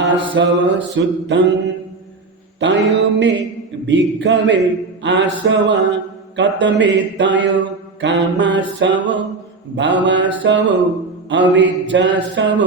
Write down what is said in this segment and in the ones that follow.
आसव सुद्धं तयो मे भिक्खवे आसवा कतमे तयो कामासव भावासव अविद्यासव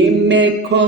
इमेखो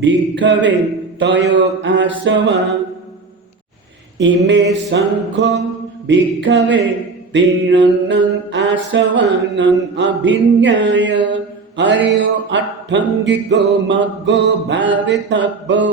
भिक्खवे तयो आसवा इमे संखो भिक्खवे तीर्णं आसवानं अभिन्याय अर्यो अट्ठंगिको मग्गो भावितव्यो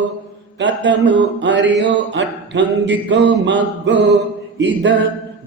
कतमो अर्यो अट्ठंगिको मग्गो इद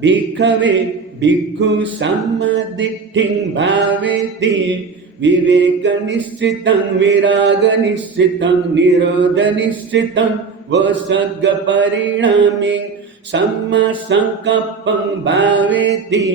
भिक्खवे भिक्खु सम्मदिट्ठिं भावेति विवेकनिश्चितं विरागनिश्चितं निरोधनिश्चितं वसग्गपरिणामी सम्मासंकल्पं भावेति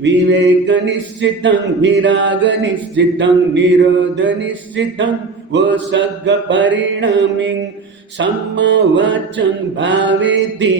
विवेकनिश्चितं विरागनिश्चितं निरोधनिश्चितं वसग्गपरिणामी सम्मावाचं भावेति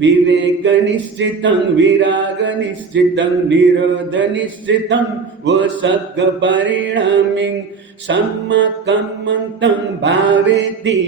विवेकनिश्चितं विरागनिश्चितं निरोधनिश्चितं वसग्गपरिणामी सम्मकम्मन्तं भावेति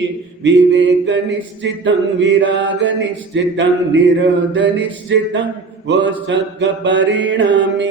विवेकनिश्चितं विरागनिश्चितं निरोधनिश्चितं वसग्गपरिणामी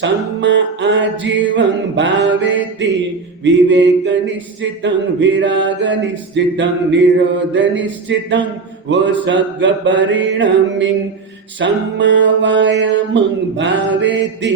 सम्मा आजीवं भावेति विवेकनिश्चितं विरागनिश्चितं निरोधनिश्चितं वसग्गपरिणामी सम्मा वायामं भावेति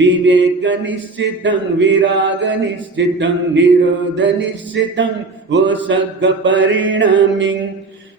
विवेकनिश्चितं विरागनिश्चितं निरोधनिश्चितं वसग्गपरिणामी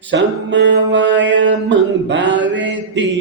सम्मा वायामं भावेति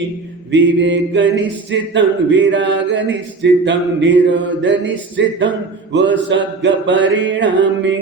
विवेकनिश्चितं विरागनिश्चितं निरोधनिश्चितं वसग्गपरिणामी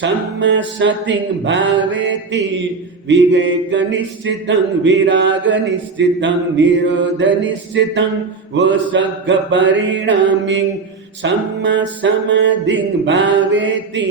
सम्मा सतिं भावेति विवेकनिश्चितं विरागनिश्चितं निरोधनिश्चितं वसग्गपरिणामी सम्मा समाधिं भावेति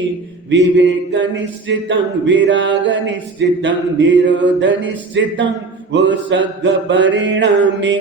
विवेकनिश्चितं विरागनिश्चितं निरोधनिश्चितं वसग्गपरिणामी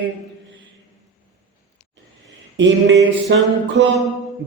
इमे संखो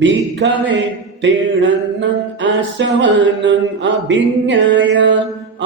भिक्खवे तीर्णं आसवानं अभिन्याय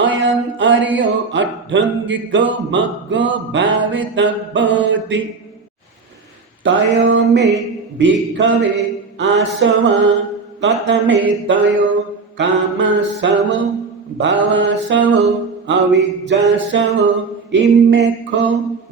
अयं अर्यो अट्ठंगिको मग्गो भावितव्योति तयो मे भिक्खवे आसवा कतमे तयो कामासव भावासव अविद्यासव इमेखो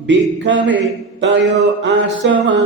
भिक्खवे तयो आसवा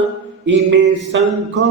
इमे संखो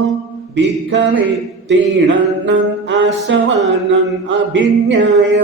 भिक्खवे तीर्णं आसवानं अभिन्याय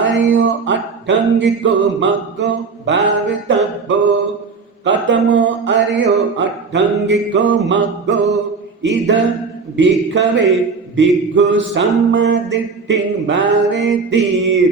अर्यो अट्ठंगिको मग्गो भावितव्यो कतमो अर्यो अट्ठंगिको मग्गो इद भिक्खवे भिक्खु सम्मदिट्ठिं भावेति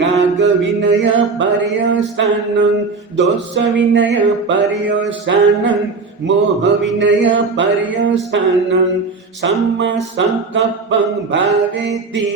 रागविनय पर्यवसानं दोषविनय पर्यवसानं मोहविनय पर्यवसानं सम्मासंकल्पं भावेति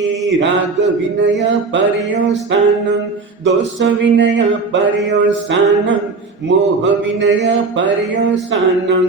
रागविनय पर्यवसानं दोषविनय पर्यवसानं मोहविनय पर्यवसानं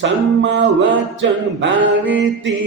सम्मावाचं भावेति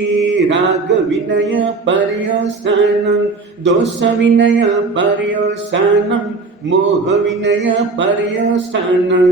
रागविनय पर्यवसानं दोषविनय पर्यवसानं मोहविनय पर्यवसानं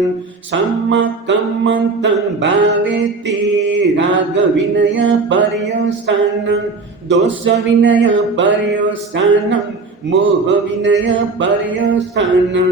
सम्मकम्मन्तं भावेति रागविनय पर्यवसानं दोषविनय पर्यवसानं मोहविनय पर्यवसानं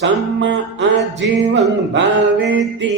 सम्मा आजीवं भावेति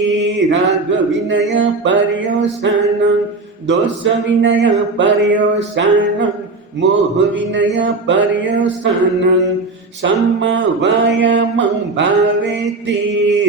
रागविनय पर्यवसानं दोषविनय पर्यवसानं मोहविनय पर्यवसानं सम्मा वायामं भावेति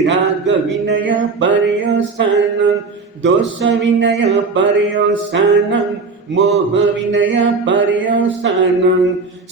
रागविनय पर्यवसानं दोषविनय पर्यवसानं मोहविनय पर्यवसानं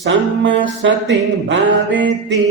सम्मा सतिं भावेति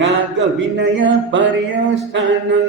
रागविनय पर्यवसानं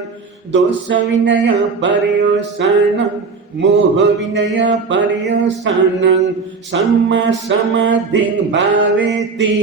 दोषविनय पर्यवसानं मोहविनय पर्यवसानं सम्मा समाधिं भावेति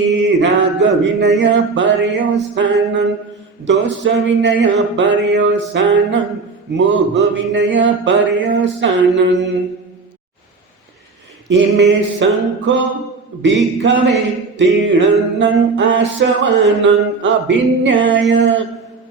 रागविनय पर्यवसानं दोषविनय पर्यवसानं मोहविनय पर्यवसानं इमे संखो भिक्खवे तीर्णं आसवानं अभिज्ञाय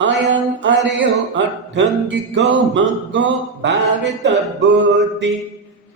अयं अर्यो अट्ठङ्गिको मग्गो भावितभूति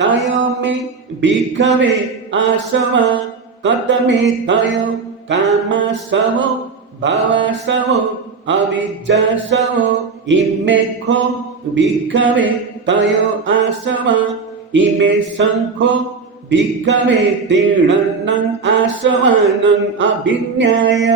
तयो मे भिक्खवे आसवा कतमे तयो कामासवो भावासवो अविद्यासवो इमेखो भिक्खवे तयो आसवा इमे संखो भिक्खवे तीर्णं आसवानं अभिज्ञाय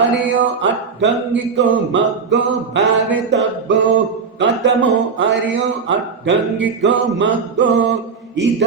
अर्यो अट्ठङ्गिको मग्गो भावितव्यो कतमो अर्यो अट्ठङ्गिको मग्गो इद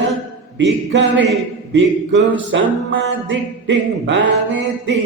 भिक्खवे भिक्खु सम्मादिट्ठिं भावेति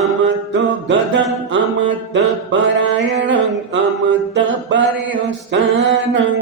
अमतो गदं अमत परायणं अमत पर्योस्थानं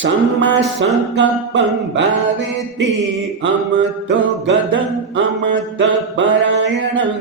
सम्मा संकल्पं भावेति अमतो गदं अमत परायणं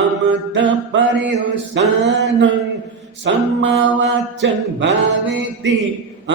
अमत पर्योस्थानं सम्मा वाचं भावेति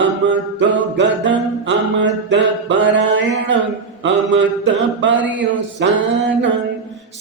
अमतो गदं अमत परायणं अमत पर्योस्थानं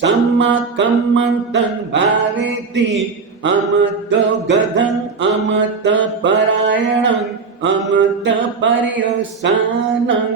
सम्मा कम्मन्तं भावेति अमतो गदं अमत परायणं अमत पर्योस्थानं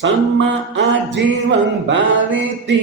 सम्मा आजीवं भावेति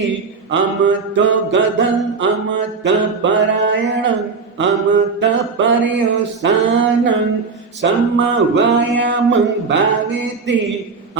अमतो गदं अमत परायणं अमत पर्योस्थानं सम्मा वायामं भावेति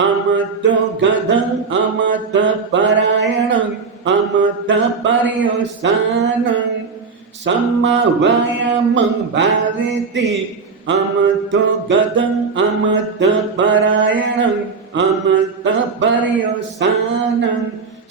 अमतो गदं अमत परायणं अमत पर्योस्थानं सम्मा वायामं भावेति अमतो गदं अमत परायणं अमत पर्योस्थानं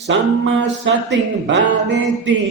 सम्मा सतिं भावेति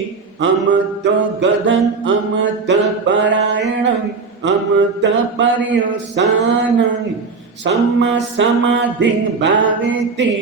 अमतो गदं अमत परायणं अमत पर्योस्थानं सम्मा समाधिं भावेति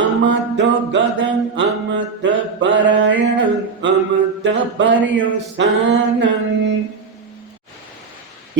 अमतो गदं अमत परायणं अमत पर्योस्थानं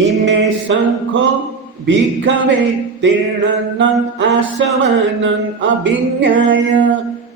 इमे संखो भिक्खवे तीर्णं आसवानं अभिज्ञाय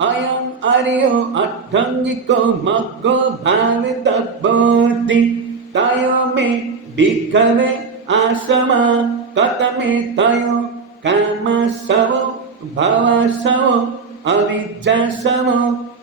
अयं अर्यो अट्ठङ्गिको मग्गो भावितभूति तयो मे भिक्खवे आसवा कतमे तयो कामासवो भावासवो अविद्यासवो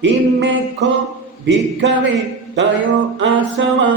इमेखो भिक्खवे तयो आसवा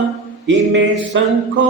इमे संखो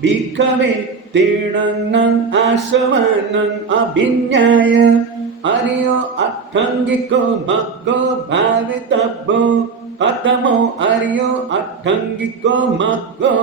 भिक्खवे तीर्णं आसवानं अभिज्ञाय अर्यो अट्ठङ्गिको मग्गो भावितव्यो कतमो अर्यो अट्ठङ्गिको मग्गो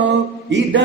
इद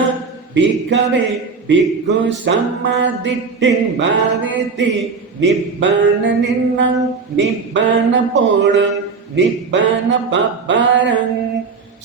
भिक्खवे भिक्खु सम्मादिट्ठिं भावेति निब्बाननिन्नं निब्बानपूर्णं निब्बानपब्बारं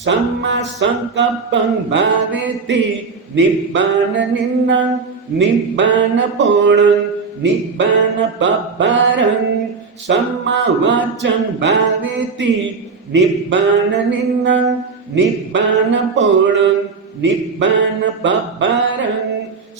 सम्मा संकल्पं भावेति निब्बाननिन्नं निब्बानपूर्णं निब्बानपब्बारं सम्मा वाचं भावेति निब्बाननिन्नं निब्बानपूर्णं निब्बानपब्बारं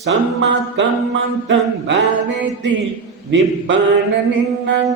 सम्मा कम्मन्तं भावेति निब्बाननिन्नं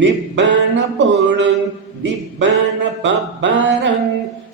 निब्बानपूर्णं निब्बानपब्बारं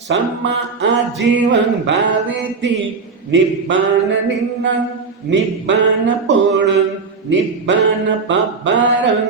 सम्मा आजीवं भावेति निब्बाननिन्नं निब्बानपूर्णं निब्बानपब्बारं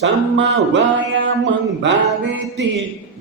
सम्मा वायामं भावेति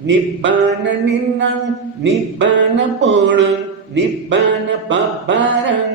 निब्बाननिन्नं निब्बानपूर्णं निब्बानपब्बारं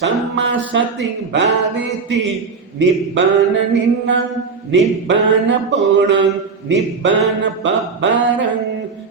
सम्मा सतिं भावेति निब्बाननिन्नं निब्बानपूर्णं निब्बानपब्बारं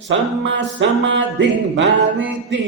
सम्मा समाधिं भावेति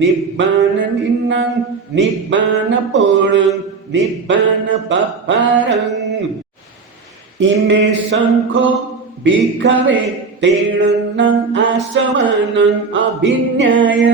निब्बाननिन्नं निब्बानपूर्णं निब्बानपब्बारं इमे संखो भिक्खवे तीर्णं आसवानं अभिज्ञाय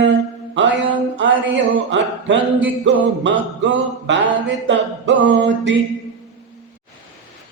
अयं अर्यो अट्ठङ्गिको मग्गो भावितभूति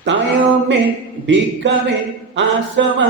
तयो मे भिक्खवे आसवा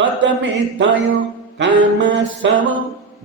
कतमे तयो कामासवो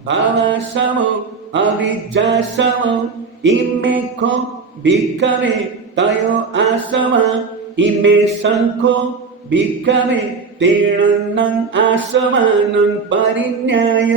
भावासवो अविद्यासवो इमेखो भिक्खवे तयो आसवा इमे संखो भिक्खवे तीर्णं आसवानं परिज्ञाय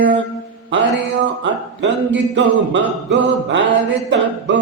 अर्यो अट्ठङ्गिको मग्गो भावितव्यो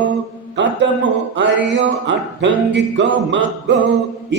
कथमो अर्यो अट्ठङ्गिको मग्गो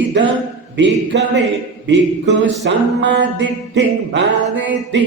इदं भिक्खवे भिक्खु सम्मादिट्ठिं भावेति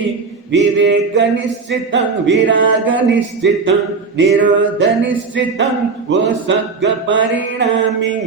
विवेकनिश्चितं विरागनिश्चितं निरोधनिश्चितं वसग्गपरिणामी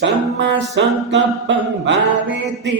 सम्मासङ्कल्पं भावेति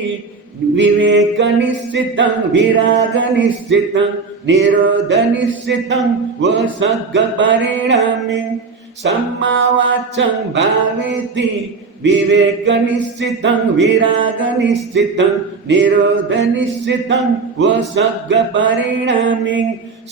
विवेकनिश्चितं विरागनिश्चितं निरोधनिश्चितं वसग्गपरिणामी सम्मावाचं भावेति विवेकनिश्चितं विरागनिश्चितं निरोधनिश्चितं वसग्गपरिणामी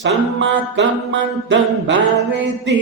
सम्माकम्मन्तं भावेति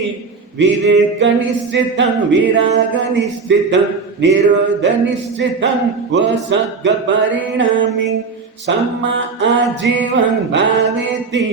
विवेकनिश्चितं विरागनिश्चितं निरोधनिश्चितं वसग्गपरिणामी सम्मा आजीवं भावेति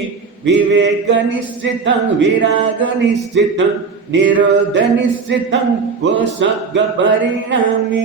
विवेकनिश्चितं विरागनिश्चितं निरोधनिश्चितं वसग्गपरिणामी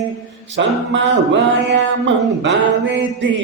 सम्मा वायामं भावेति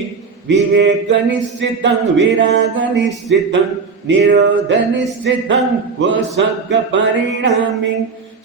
विवेकनिश्चितं विरागनिश्चितं निरोधनिश्चितं वसग्गपरिणामी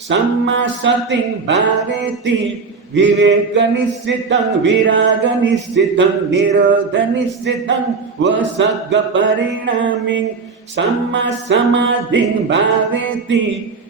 सम्मा सतिं भावेति विवेकनिश्चितं विरागनिश्चितं निरोधनिश्चितं वसग्गपरिणामी सम्मा समाधिं भावेति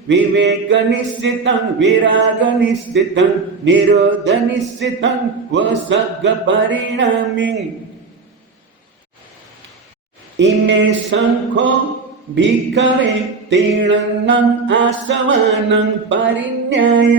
विवेकनिश्चितं विरागनिश्चितं निरोधनिश्चितं वसग्गपरिणामी इमे शङ्खो भिक्खवे तीर्णं आसवानं परिज्ञाय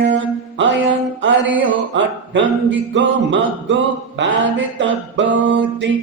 अयं अर्यो अट्ठङ्गिको मग्गो भावितव्योति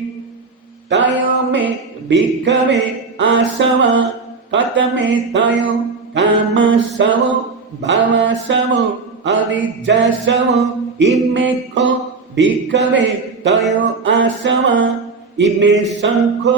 तयो मे भिक्खवे आसवा कथमेतयो कामसवो भवसवो अविद्यासवो इमे को भिक्खवे तयो आसवा इमे शङ्खो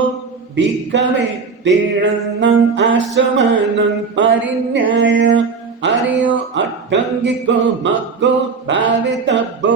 भिक्खवे तीर्णं आसवानं परिज्ञाय अर्यो अट्ठङ्गिको मग्गो भावितव्यो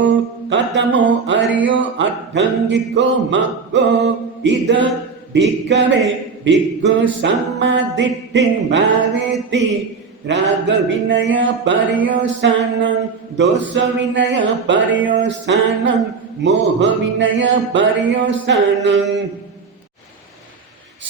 कथमो अर्यो अट्ठङ्गिको मग्गो इद भिक्खवे भिक्खु सम्मादिट्ठिं भावेति रागविनय पर्यवसानं दोषविनय पर्यवसानं मोहविनय पर्यवसानं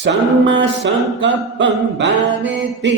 सम्मासङ्कल्पं भावेति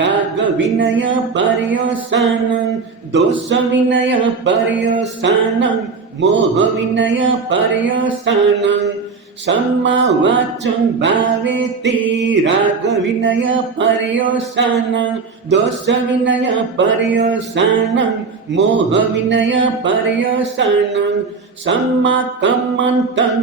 रागविनय पर्यवसानं दोषविनय पर्यवसानं मोहविनय पर्यवसानं सम्मावाचं भावेति रागविनय पर्यवसानं दोषविनय पर्यवसानं मोहविनय पर्यवसानं सम्माकम्मन्तं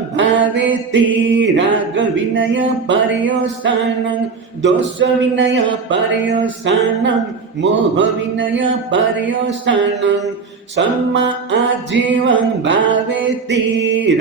भावेति रागविनय पर्यवसानं दोषविनय पर्यवसानं मोहविनय पर्यवसानं सम्मा आजीवं भावेति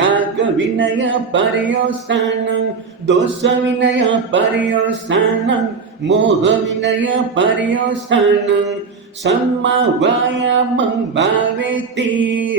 रागविनय पर्यवसानं दोषविनय पर्यवसानं मोहविनय पर्यवसानं सम्मा वायामं भावेति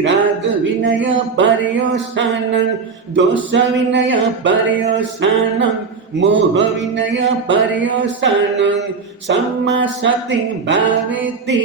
रागविनय पर्यवसानं दोषविनय पर्यवसानं मोहविनय पर्यवसानं सम्मा सतिं भावेति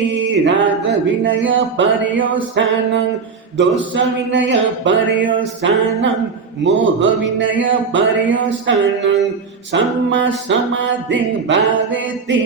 रागविनय पर्यवसानं दोषविनय पर्यवसानं मोहविनय पर्यवसानं सम्मा समाधिं भावेति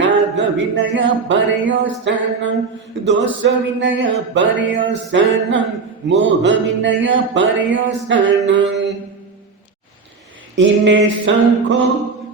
रागविनय पर्यवसानं दोषविनय पर्यवसानं मोहविनय पर्यवसानं इमे शङ्खो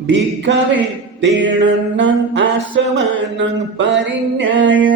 भिक्खवे तीर्णं आसवानं परिज्ञाय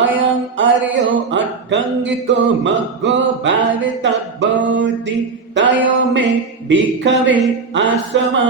अयं अर्यो अट्ठङ्गिको मग्गो भावितव्योति तयो मे भिक्खवे आसवा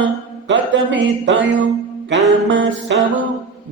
कथमेतयो कामसवो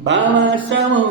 भवसवो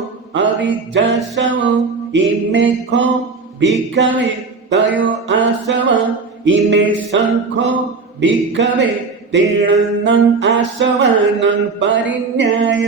अविद्यासवो इमे को भिक्खवे तयो आसवा इमे शङ्खो भिक्खवे तीर्णं आसवानं परिज्ञाय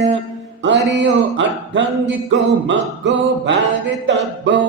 अर्यो अट्ठङ्गिको मग्गो भावितव्यो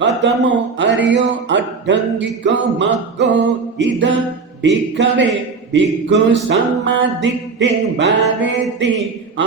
कतमो अर्यो अट्टङ्गिको मग्गो इद भिक्खवे भिक्खु सम्मादिट्ठिं भावेति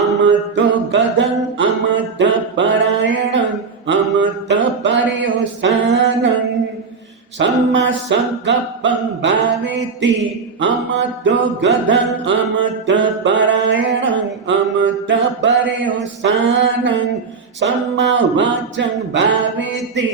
अमतो गदं अमत परायणं अमत पर्योसानं सम्मा संकप्पं भावेति अमतो गदं अमत परायणं अमत पर्योसानं सम्मा वाचं भावेति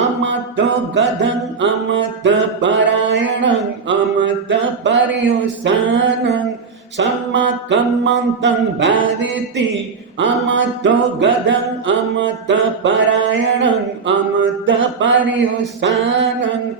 अमतो गदं अमत परायणं अमत पर्योसानं सम्मा कम्मन्तं भावेति अमतो गदं अमत परायणं अमत पर्योसानं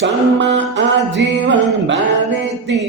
सम्मा आजीवं भावेति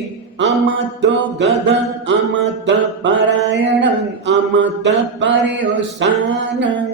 अमतो गदं अमत परायणं अमत पर्योसानं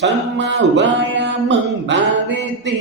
सम्मा वायामं भावेति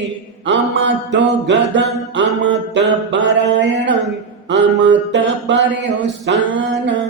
अमतो गदं अमत परायणं अमत पर्योसानं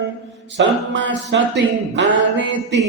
सम्मा सतिं भावेति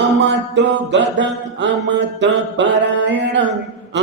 अमतो गदं अमत परायणं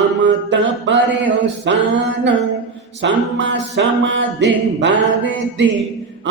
अमत पर्योसानं सम्मा समाधिं भावेति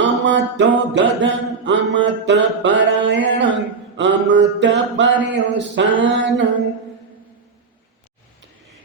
अमतो गदं अमत परायणं अमत पर्योसानं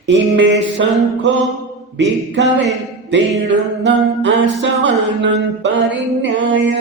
इमे शङ्खो भिक्खवे तीर्णं आसवानं परिज्ञाय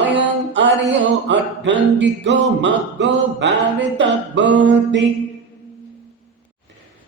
अयं आर्यो अट्टङ्गिको मग्गो भावितव्योति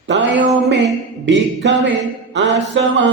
तयो मे भिक्खवे आसवा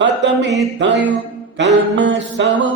कतमे तयो कामसवो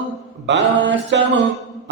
भावसवो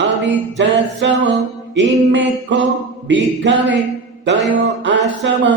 अविद्यासवो इमे को भिक्खवे तयो आसवा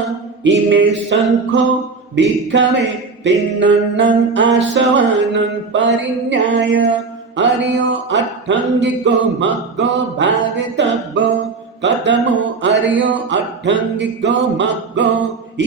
इमे शङ्खो भिक्खवे तीर्णं आसवानं परिज्ञाय अर्यो अट्टङ्गिको मग्गो भावितव्यो कतमो अर्यो अट्टङ्गिको मग्गो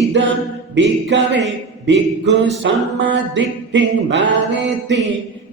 इदं भिक्खवे भिक्खु सम्मादिट्ठिं भावेति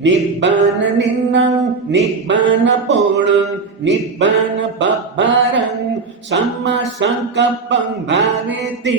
निब्बाननिन्नं निब्बानपूर्णं निब्बानपब्बारं सम्मा संकप्पं भावेति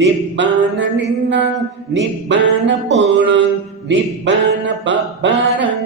निब्बाननिन्नं निब्बानपूर्णं निब्बानपब्बारं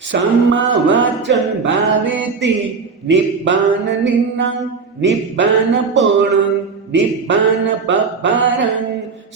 सम्मा वाचं भावेति निब्बाननिन्नं निब्बानपूर्णं निब्बानपब्बारं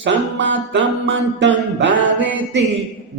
सम्मा कम्मन्तं भावेति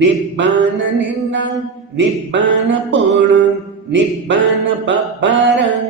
निब्बाननिन्नं निब्बानपूर्णं निब्बानपब्बारं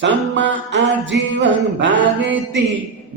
सम्मा आजीवं भावेति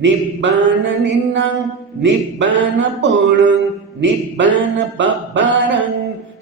निब्बाननिन्नं निब्बानपूर्णं निब्बानपब्बारं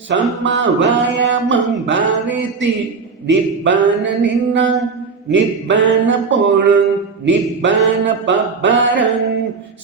सम्मा वायामं भावेति निब्बाननिन्नं निब्बानपूर्णं निब्बानपब्बारं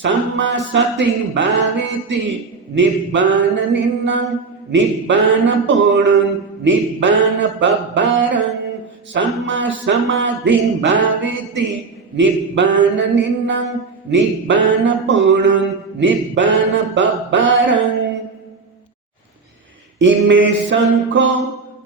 सम्मा सतिं भावेति निब्बाननिन्नं निब्बानपूर्णं निब्बानपब्बारं सम्मा समाधिं भावेति निब्बाननिन्नं निब्बानपूर्णं निब्बानपब्बारं इमे शङ्खो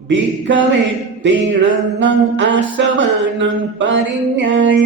भिक्खवे तीर्णं आसवानं परिज्ञाय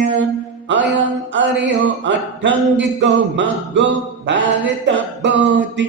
अयं आर्यो अट्टङ्गिको मग्गो भावितव्योति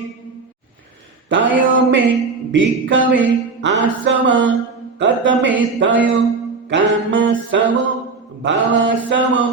तयो मे भिक्खवे आसवा कतमे तयो कामसवो भावसवो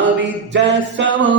अविद्यासवो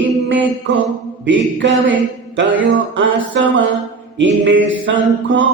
इमे को भिक्खवे तयो आसवा इमे शङ्खो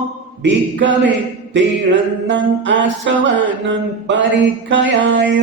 भिक्खवे तीर्णं आसवानं परिखयाय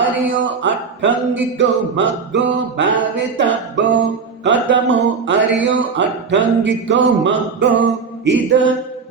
अर्यो अट्टङ्गिको मग्गो भावितव्यो कतमो अर्यो अट्टङ्गिको मग्गो इद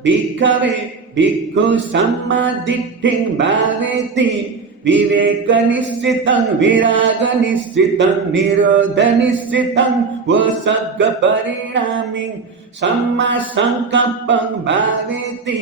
भिक्खवे भिक्खु सम्मादिट्ठिं भावेति विवेकनिश्चितं विरागनिश्चितं निरोधनिश्चितं वसग्गपरिणामिं सम्मा संकप्पं भावेति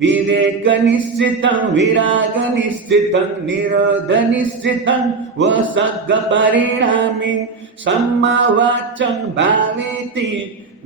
विवेकनिश्चितं विरागनिश्चितं निरोधनिश्चितं वसग्गपरिणामिं सम्मा वाचं भावेति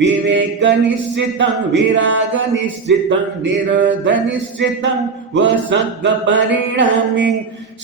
विवेकनिश्चितं विरागनिश्चितं निरोधनिश्चितं वसर्गपरिणामिं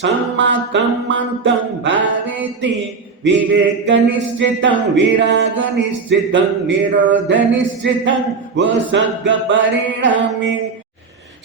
सम्माकम्मन्तं भावेति विवेकनिश्चितं विरागनिश्चितं निरोधनिश्चितं वसर्गपरिणामिं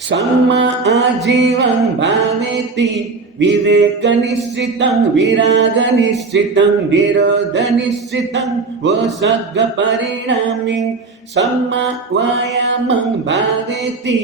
सम्मा आजीवं भावेति विवेकनिश्चितं विरागनिश्चितं निरोधनिश्चितं वसर्गपरिणामिं सम्मा वायामं भावेति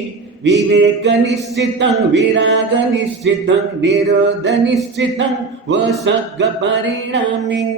विवेकनिश्चितं विरागनिश्चितं निरोधनिश्चितं वसर्गपरिणामिं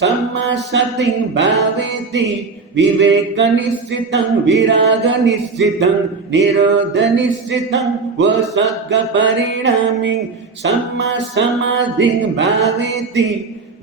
सम्मा सतिं भावेति विवेकनिश्चितं विरागनिश्चितं निरोधनिश्चितं वसर्गपरिणामिं सम्मा समाधिं भावेति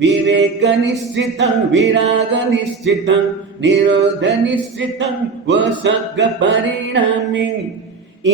विवेकनिश्चितं विरागनिश्चितं निरोधनिश्चितं वसर्गपरिणामिं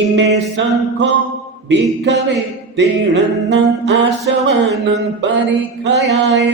इमे शङ्खो भिक्खवे तीर्णन्नं आशवानं परिखयाय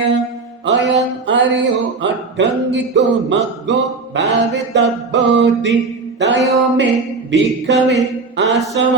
अयं अर्यो अट्टङ्गिको मग्गो भावितव्योति तयो मे भिक्खवे आसव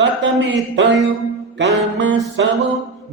कतमे तयो कामसवो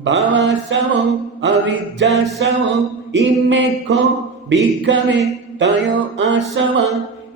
भवसवो अविद्यासवो इमे को भिक्खवे तयो आसव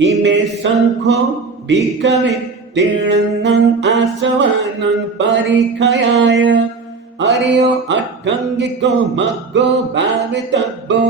इमे शङ्खो भिक्खवे तीर्णन्नं आसवानं परिखयाय अर्यो अट्टङ्गिको मग्गो भावितव्यो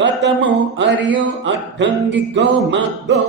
कतमो अर्यो अट्टङ्गिको मग्गो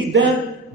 इद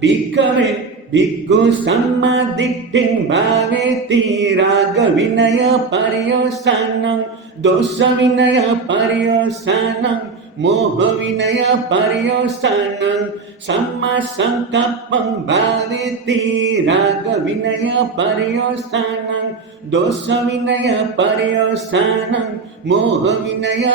भिक्खवे भिक्खु सम्मादिट्ठिं भावेति रागविनय पर्यवसानं दोषविनय पर्यवसानं मोहविनय पर्यवसानं सम्मा संकल्पं भावेति रागविनय पर्यवसानं दोषविनय पर्यवसानं मोहविनय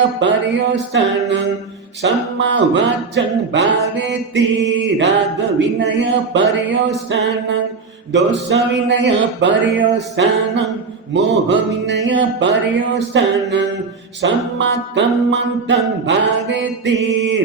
पर्यवसानं सम्मा वाचं भावेति रागविनय पर्यवसानं दोषविनय पर्यवसानं मोहविनय पर्यवसानं सम्मा कम्मन्तं भावेति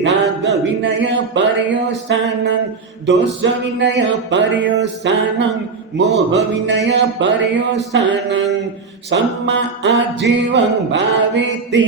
रागविनय पर्यवसानं दोषविनय पर्यवसानं मोहविनय पर्यवसानं सम्मा आजीवं भावेति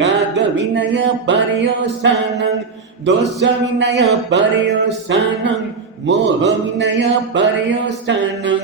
रागविनय पर्यवसानं दोषविनय पर्यवसानं मोहविनय पर्यवसानं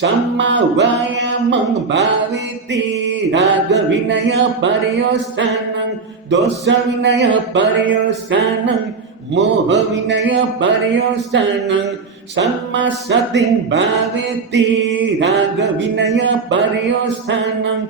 सम्मा वायामं भावेति रागविनय पर्यवसानं दोषविनय पर्यवसानं मोहविनय पर्यवसानं सम्मा सतिं भावेति रागविनय पर्यवसानं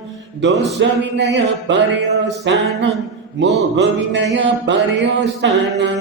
दोषविनय पर्यवसानं मोहविनय पर्यवसानं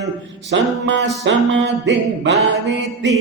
सम्मा समाधिं भावेति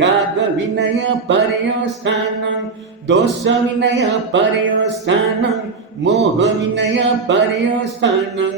रागविनय पर्यवसानं दोषविनय पर्यवसानं मोहविनय पर्यवसानं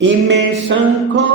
इमे शङ्खो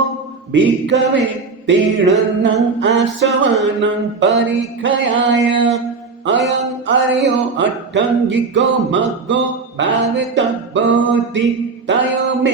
भिक्खवे तीर्णन्नं आसवानं परिखयाय अयं अर्यो अट्टङ्गिको मग्गो भावितव्योति तयो मे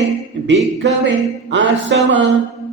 भिक्खवे आसव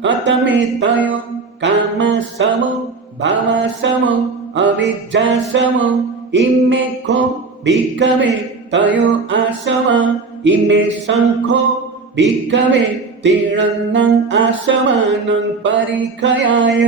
कतमे तयो कामसवो भवसवो अविद्यासवो इमे को भिक्खवे तयो आसव इमे शङ्खो भिक्खवे तीर्णन्नं आसवानं परिखयाय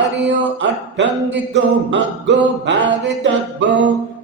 अर्यो अट्टङ्गिको मग्गो भावितव्यो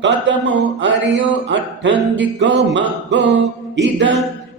कतमो अर्यो अट्टङ्गिको मग्गो इद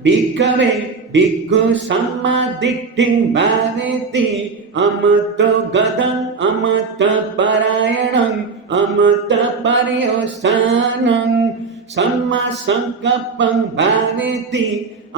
भिक्खवे भिक्खु सम्मादिट्ठिं भावेति अमतो गदम् अमतपरायणम् अमतपर्यवसानं सम्मा संकल्पं भावेति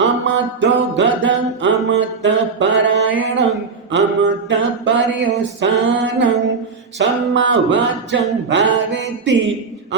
अमतो गदम् अमतपरायणम् अमतपर्यवसानं सम्मा वाचं भावेति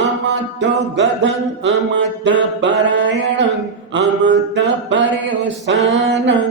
अमतो गदम् अमतपरायणम् अमतपर्यवसानं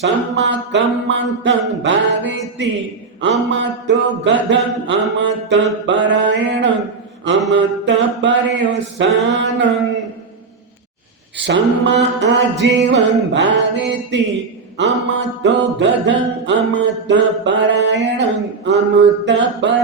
सम्मा कम्मन्तं भावेति अमतो गदम् अमतपरायणम् अमतपर्यवसानं सम्मा आजीवं भावेति अमतो गदं अमतपरायणं अमतपर्यवसानं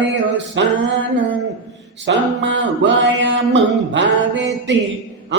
समवायामं भावेति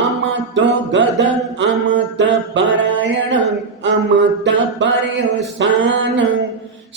अमतो गदं अमतपरायणं अमतपर्यवसानं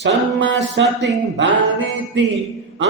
समसतिं भावेति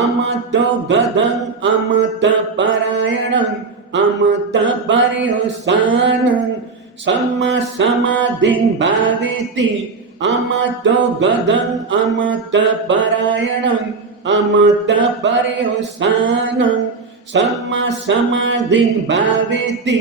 अमतो गदं अमतपरायणं अमतपर्यवसानं समसमाधिं भावेति अमतो गदं अमतपरायणं अमतपर्यवसानं समसमाधिं भावेति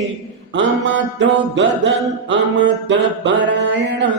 अमतो गदं अमतपरायणं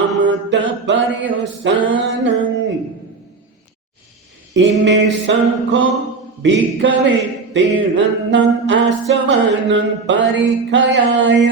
अमतपर्यवसानं इमे शङ्खो भिक्खवे तीर्णं आसवानं परिखयाय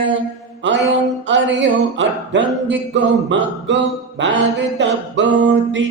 अयं अर्यो अट्टङ्गिको मग्गो भावितव्योति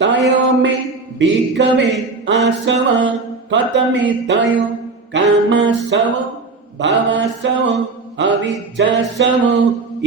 तयो मे भिक्खवे आसवा कथमे तयो कामासवो भावासवो अविद्यासवो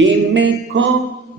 इमे को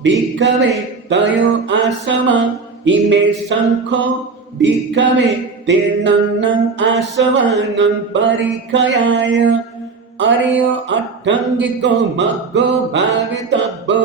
भिक्खवे तयो आसवा इमे शङ्खो भिक्खवे तीर्णं आसवानं परिखयाय अर्यो अट्टङ्गिको मग्गो भावितव्यो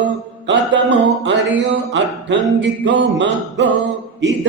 कथमो अर्यो अट्टङ्गिको मग्गो इद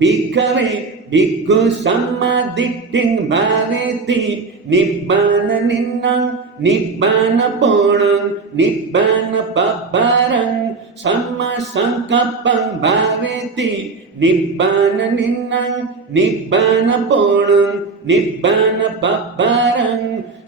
भिक्खवे भिक्खु सम्मादिट्ठिं भावेति निब्बाननिन्नं निब्बानपूर्णं निब्बानपब्बारं सम्मासङ्कप्पं भावेति निब्बाननिन्नं निब्बानपूर्णं निब्बानपब्बारं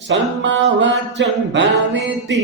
सम्मावाचं भावेति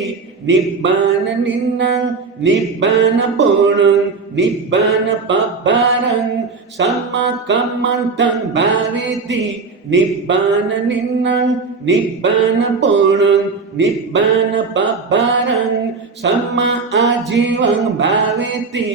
निब्बाननिन्नं निब्बानपूर्णं निब्बानपब्बारं सम्माकम्मन्तं भावेति निब्बाननिन्नं निब्बानपूर्णं निब्बानपब्बारं सम्मा आजीवं भावेति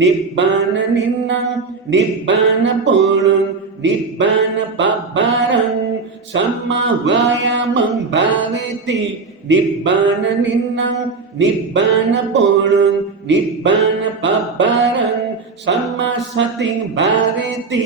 निब्बाननिन्नं निब्बानपूर्णं निब्बानपब्बारं सम्मा वायामं भावेति निब्बाननिन्नं निब्बानपूर्णं निब्बानपब्बारं सम्मा सतिं भावेति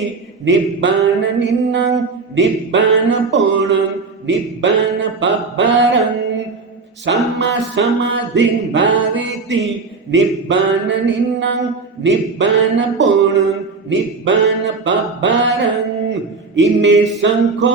निब्बाननिन्नं निब्बानपूर्णं निब्बानपब्बारं सम्मा समाधिं भावेति निब्बाननिन्नं निब्बानपूर्णं निब्बानपब्बारं इमे शङ्खो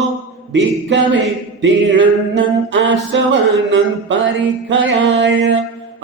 भिक्खवे तीर्णं आसवानं परिखयाय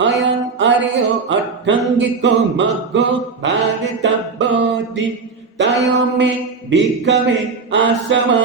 अयं अर्यो अट्टङ्गिको मग्गो भावितव्योति तयो मे भिक्खवे आसवा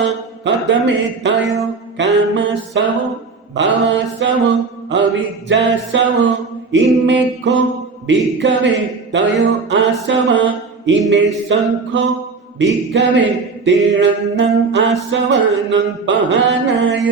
कथमे तयो कामासवो भावासवो अविद्यासवो इमे को भिक्खवे तयो आसवा इमे शङ्खो भिक्खवे तीर्णं आसवानं पहानाय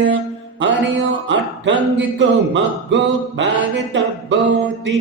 अर्यो अट्टङ्गिको मग्गो भावितव्योति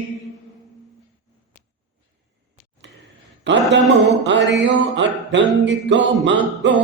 कथमो अर्यो अट्टङ्गिको मग्गो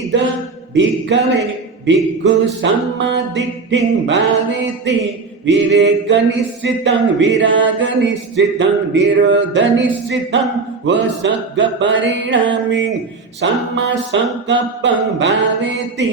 इद भिक्खवे भिक्खु सम्मादिट्ठिं भावेति विवेकनिश्चितं विरागनिश्चितं निरोधनिश्चितं वसग्गपरिणामिं सम्मासङ्कप्पं भावेति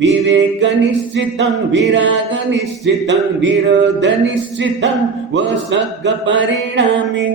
विवेकनिश्चितं विरागनिश्चितं निरोधनिश्चितं वसग्गपरिणामिं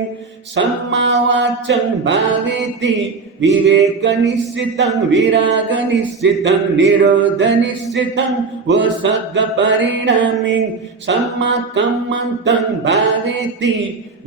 सम्मावाचं भावेति विवेकनिश्चितं विरागनिश्चितं निरोधनिश्चितं वसग्गपरिणामिं सम्माकम्मन्तं भावेति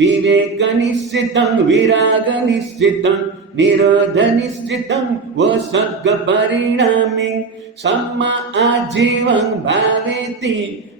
विवेकनिश्चितं विरागनिश्चितं निरोधनिश्चितं वसग्गपरिणामिं सम्मा आजीवं भावेति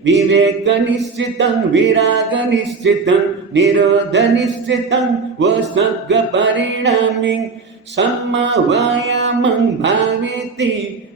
विवेकनिश्चितं विरागनिश्चितं निरोधनिश्चितं वसग्गपरिणामिं सम्मा वायामं भावेति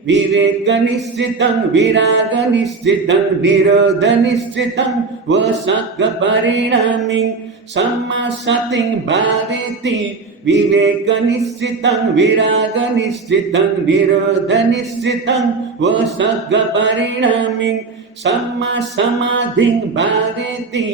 विवेकनिश्चितं विरागनिश्चितं निरोधनिश्चितं वसग्गपरिणामिं सम्मा सतिं भावेति विवेकनिश्चितं विरागनिश्चितं निरोधनिश्चितं वसगपरिणामिं सम्मासमाधिं भावेति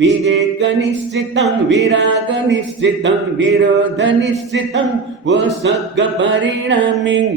विवेकनिश्चितं विरागनिश्चितं निरोधनिश्चितं वसगपरिणामिं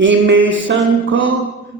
इमे शङ्खो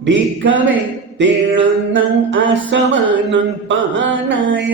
भिक्खवे तीर्णं आसवानं पहानाय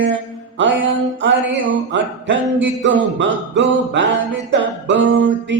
अयं अर्यो अट्ठङ्गिको मग्गो भावितभूति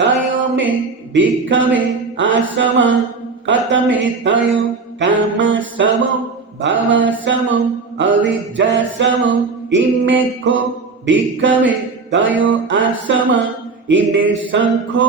तयो मे भिक्खवे आसवा कतमे तयो कामसवो भवसवो अविद्यासवो इमे को भिक्खवे तयो आसवा इमे शङ्खो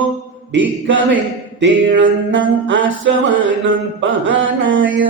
भिक्खवे तीर्णं आसवानं पहानाय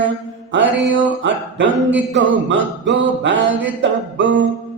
अर्यो अट्ठङ्गिको मग्गो भावितव्यो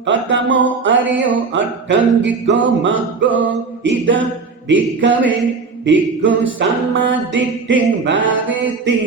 कतमो अर्यो अट्ठङ्गिको मग्गो इदं भिक्खवे भिक्खु सम्मादिट्ठिं भावेति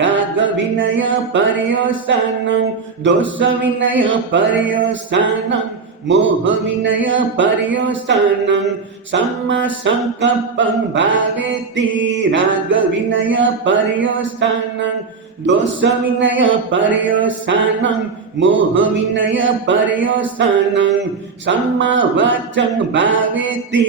रागविनय पर्यवसानं दोषविनय पर्यवसानं मोहविनय पर्यवसानं सम्मासङ्कल्पं भावेति रागविनय पर्यवसानं दोषविनय पर्यवसानं मोहविनय पर्यवसानं सम्मावाचं भावेति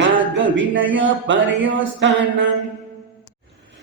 रागविनय पर्यवसानं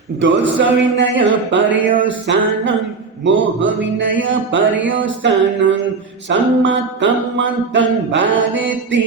दोषविनय पर्यवसानं मोहविनय पर्यवसानं सम्माकम्मन्तं भावेति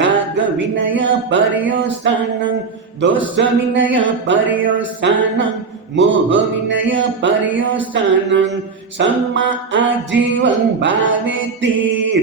रागविनय पर्यवसानं दोषविनय पर्यवसानं मोहविनय पर्यवसानं सम्मा आजीवं भावेति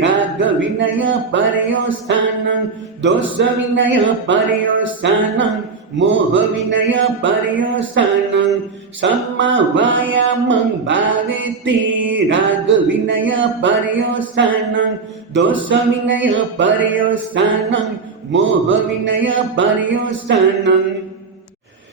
रागविनय पर्यवसानं दोषविनय पर्यवसानं मोहविनय पर्यवसानं सम्मा वायामं भावेति रागविनय पर्यवसानं दोषविनय पर्यवसानं मोहविनय पर्यवसानं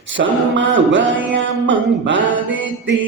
सम्मा वायामं भावेति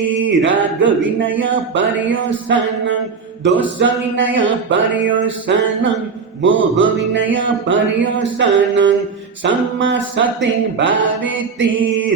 रागविनय पर्यवसानं दोषविनय पर्यवसानं मोहविनय पर्यवसानं सम्मा सतिं भावेति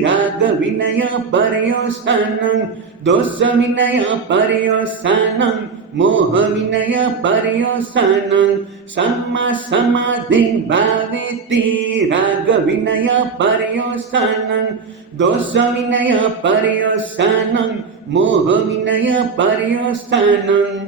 रागविनय पर्यवसानं दोषविनय पर्यवसानं मोहविनय पर्यवसानं सम्मा समाधिं भावेति रागविनय पर्यवसानं दोषविनय पर्यवसानं मोहविनय पर्यवसानं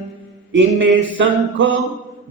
इमे शङ्खो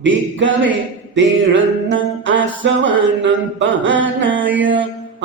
भिक्खवे तीर्णं आसवानं पहानाय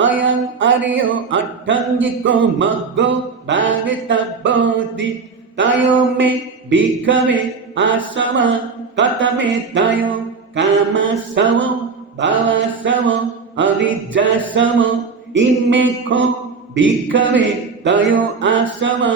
अयं अर्यो अट्ठङ्गिको मग्गो भावितभूति तयो मे भिक्खवे आसवा कतमे तयो कामसवो भवसवो अविद्यासवो इमे को भिक्खवे तयो आसवा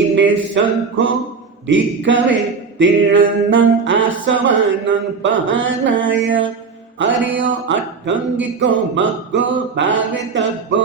इमे शङ्खो भिक्खवे तीर्णं आसवानं पहानाय अर्यो अट्ठङ्गिको मग्गो भावितव्यो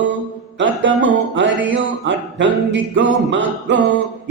कतमो अर्यो अट्ठङ्गिको मग्गो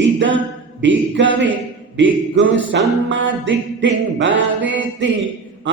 इदं भिक्खवे भिक्खु सम्मादिट्ठिं भावेति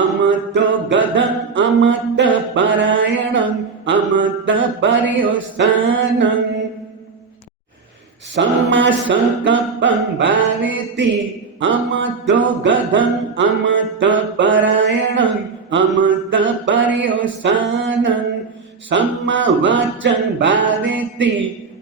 अमतो गदं अमतपरायणं अमतपर्यवसानं सम्मासङ्कल्पं भावेति अमतो गदं अमतपरायणं अमतपर्यवसानं सम्मावाचं भावेति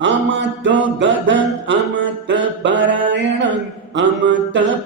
अमतो गदं अमतपरायणं अमतपर्यवसानं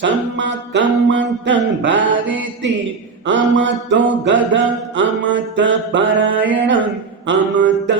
सम्माकम्मन्तं भावेति अमतो गदं अमतपरायणं अमतपर्यवसानं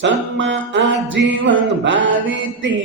सम्मा आजीवं भावेति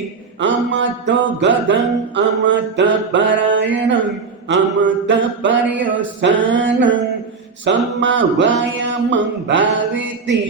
अमतो गदं अमतपरायणं अमतपर्यवसानं सम्मा वायामं भावेति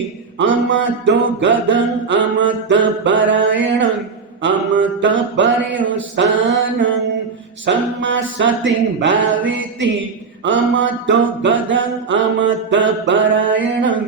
अमतो गदं अमतपरायणं अमतपर्यवसानं सम्मा सतिं भावेति अमतो गदं अमतपरायणं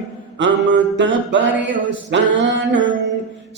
अमतपर्यवसानं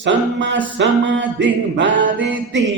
सम्मा समाधिं भावेति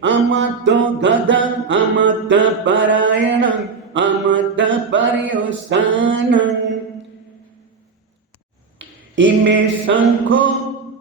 amato gadang amata parayanang amata paryosanang ime sangko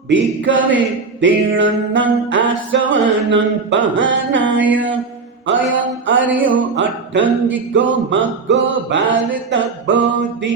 bhikkhave tirannang asavanang pahanaya ayang aryo atthangiko maggo bhavitabodhi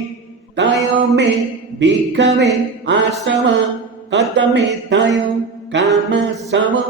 tayo me bhikkhave asava katame tayo kama samo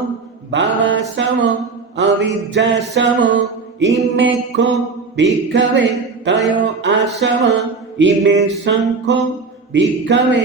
bhava samo avidya samo imeko bhikkhave tayo asava ime sangko bhikkhave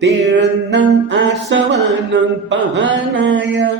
tirannang asavanang pahanaya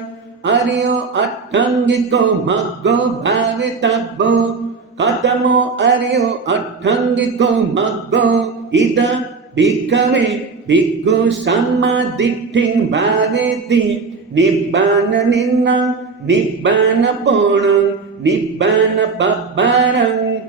aryo atthangiko maggo bhavitabbo katamo aryo atthangiko maggo ida bhikkhave bhikkhu sammaditthing bhaveti nibbana ninna nibbana ponang nibbana babbarang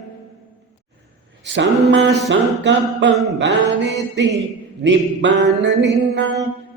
samma sankapang bhaveti nibbana ninna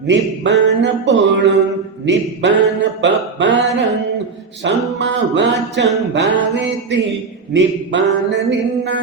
nibbana ponang nibbana babbarang samma vachang bhaveti nibbana ninna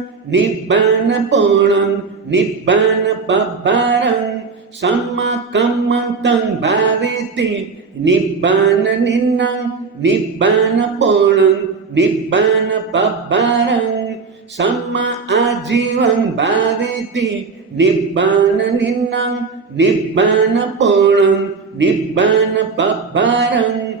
nibbana ponang nibbana babbarang samma kammantang bhaveti nibbana ninna nibbana ponang nibbana babbarang samma ajivang bhaveti nibbana ninna nibbana ponang nibbana babbarang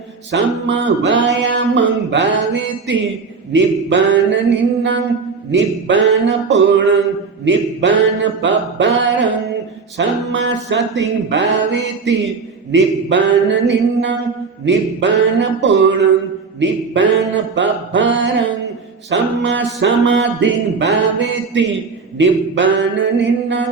samma vayamang bhaveti nibbana ninna nibbana ponang nibbana babbarang samma sating bhaveti nibbana ninna nibbana ponang nibbana babbarang samma samadhing bhaveti nibbana ninna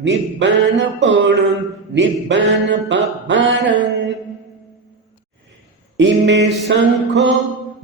nibbana ponang nibbana babbarang ime sangko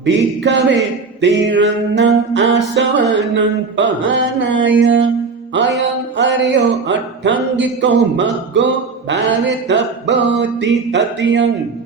bhikkhave tirannang asavanang pahanaya ayang aryo atthangiko maggo bhavitabbo tatiyang